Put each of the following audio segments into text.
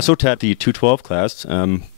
So Tat, the 212 class,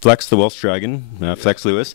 Flex the Welsh Dragon, Flex Lewis.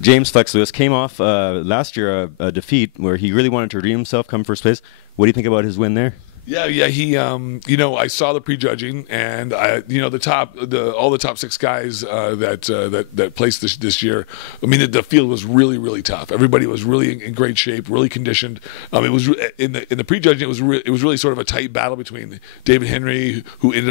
James Flex Lewis came off last year a defeat where he really wanted to redeem himself, come first place. What do you think about his win there? Yeah, he, you know, I saw the prejudging, and you know, all the top 6 guys that placed this year. I mean, the field was really tough. Everybody was really in great shape, really conditioned. It was in the prejudging. It was really sort of a tight battle between David Henry, who ended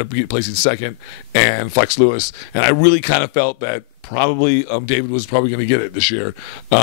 up placing second, and Flex Lewis. And I really kind of felt that probably David was probably going to get it this year.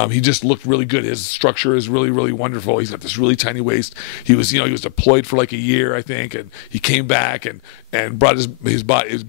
He just looked really good. His structure is really wonderful. He's got this really tiny waist. He was deployed for like a year, I think, and he came back and brought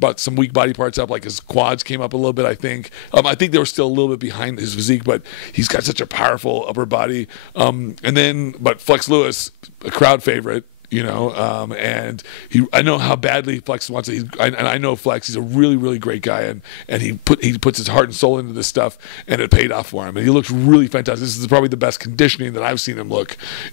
brought some weak body parts up, like his quads came up a little bit, I think. I think they were still a little bit behind his physique, but he's got such a powerful upper body. But Flex Lewis, a crowd favorite. You know, and I know how badly Flex wants it. And I know Flex. He's a really great guy, and he puts his heart and soul into this stuff, and it paid off for him. And he looks really fantastic. This is probably the best conditioning that I've seen him look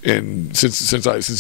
in since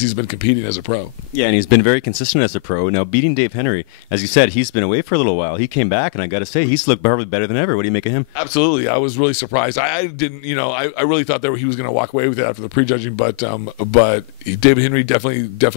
he's been competing as a pro. Yeah, and he's been very consistent as a pro. Now, beating Dave Henry, as you said, he's been away for a little while. He came back, and I got to say, he's looked probably better than ever. What do you make of him? Absolutely, I was really surprised. I didn't, you know, I really thought that he was going to walk away with it after the prejudging, but David Henry definitely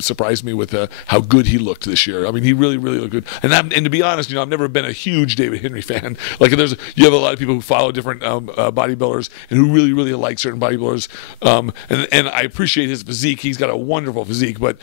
surprised me with how good he looked this year. I mean, he really looked good. And to be honest, you know, I've never been a huge David Henry fan. Like, you have a lot of people who follow different bodybuilders and who really like certain bodybuilders. And I appreciate his physique. He's got a wonderful physique, but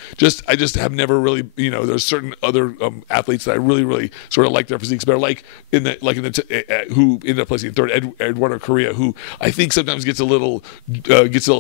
I just have never really, you know, there's certain other athletes that I really sort of like their physiques better. Like who ended up placing third, Eduardo Correa, who I think sometimes gets a little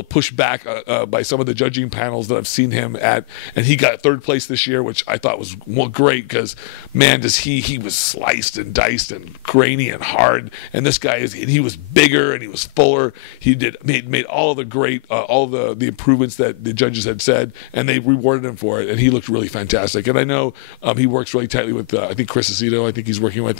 pushed back by some of the judging panels that I've seen him at. And he got third place this year, which I thought was great because, man, he was sliced and diced and grainy and hard. And this guy he was bigger and he was fuller. He made all the great all the improvements that the judges had said, and they rewarded him for it. And he looked really fantastic. And I know he works really tightly with I think Chris Aceto, I think he's working with,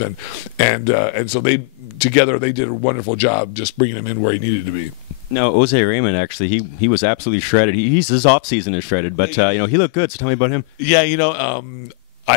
and so they did a wonderful job just bringing him in where he needed to be. No, Jose Raymond, actually, he was absolutely shredded. His off season is shredded, but you know, he looked good. So tell me about him. Yeah, you know,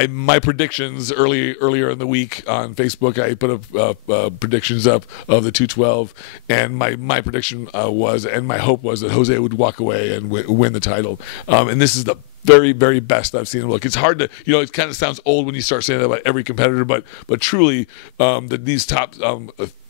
my predictions earlier in the week on Facebook, I put up predictions up of the 212, and my prediction was, and my hope was that Jose would walk away and win the title. And this is the very best I've seen him look. It's hard to, you know, it kind of sounds old when you start saying that about every competitor, but truly, these top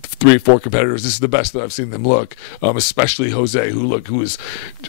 3 or 4 competitors, this is the best that I've seen them look, especially Jose, who is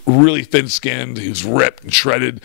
really thin-skinned. He was ripped and shredded.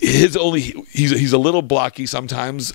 He's a little blocky sometimes.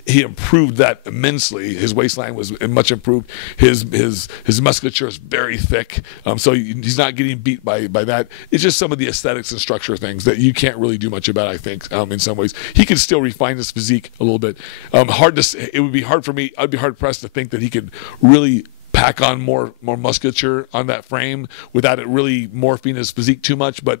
He improved that immensely. His waistline was much improved. His musculature is very thick, so he's not getting beat by that. It's just some of the aesthetics and structure things that you can't really do much about, I think, in some ways. He could still refine his physique a little bit. It would be hard for me. I'd be hard-pressed to think that he could really pack on more musculature on that frame without it really morphing his physique too much. But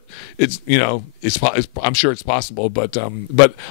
it's, you know, I'm sure it's possible. But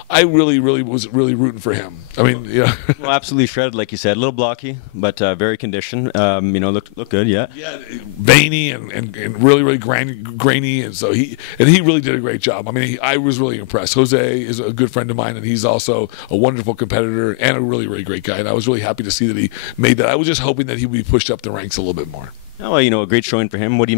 I really was rooting for him. I mean, yeah. Well, absolutely shredded, like you said, a little blocky, but very conditioned. You know, looked good. Yeah. Yeah, veiny and really grainy, and so he really did a great job. I mean, I was really impressed. Jose is a good friend of mine, and he's also a wonderful competitor and a really great guy. And I was really happy to see that he made that. I was just hoping that he would be pushed up the ranks a little bit more. Oh, well, you know, a great showing for him. What do you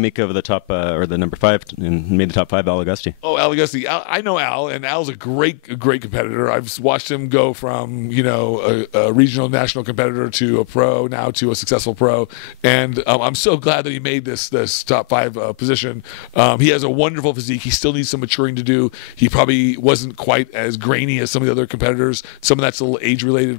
make of the top, or the number 5, and made the top 5, Al Augusti? Oh, Al Augusti. I know Al, and Al's a great competitor. I've watched him go from, you know, a regional national competitor to a pro, now to a successful pro, and I'm so glad that he made this top 5 position. He has a wonderful physique. He still needs some maturing to do. He probably wasn't quite as grainy as some of the other competitors. Some of that's a little age-related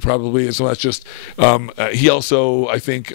probably, and some of that's just, he also, I think,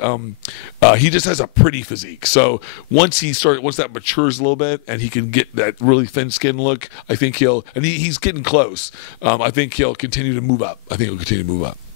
he just has a pretty physique. So once that matures a little bit and he can get that really thin skin look, I think he's getting close. I think he'll continue to move up.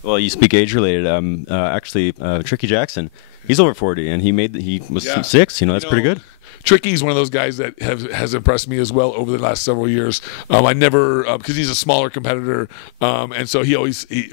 Well, you speak age-related. Actually, Tricky Jackson, he's over 40, and he was 6. You know, that's pretty good. Tricky's one of those guys that has impressed me as well over the last several years. I never, because he's a smaller competitor, and so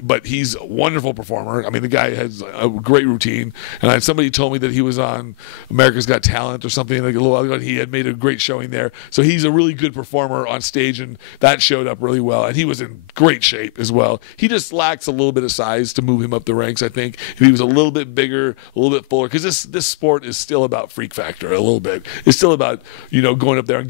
but he's a wonderful performer. I mean, the guy has a great routine. And somebody told me that he was on America's Got Talent or something like a little while ago, and he had made a great showing there. So he's a really good performer on stage, and that showed up really well. And he was in great shape as well. He just lacks a little bit of size to move him up the ranks, I think. If he was a little bit bigger, a little bit fuller, because this sport is still about freak factor a little bit. It's still about, you know, going up there and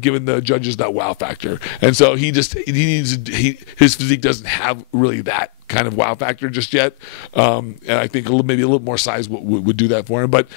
giving the judges that wow factor. And so his physique doesn't have really that kind of wow factor just yet. And I think maybe a little more size would do that for him. But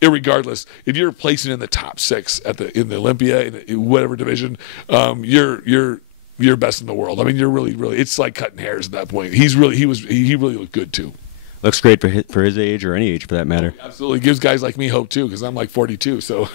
irregardless, if you're placing in the top 6 in the Olympia in whatever division, you're best in the world. I mean, you're really, it's like cutting hairs at that point. He really looked good too. Looks great for his age, or any age for that matter. Absolutely. Gives guys like me hope too, because I'm like 42. So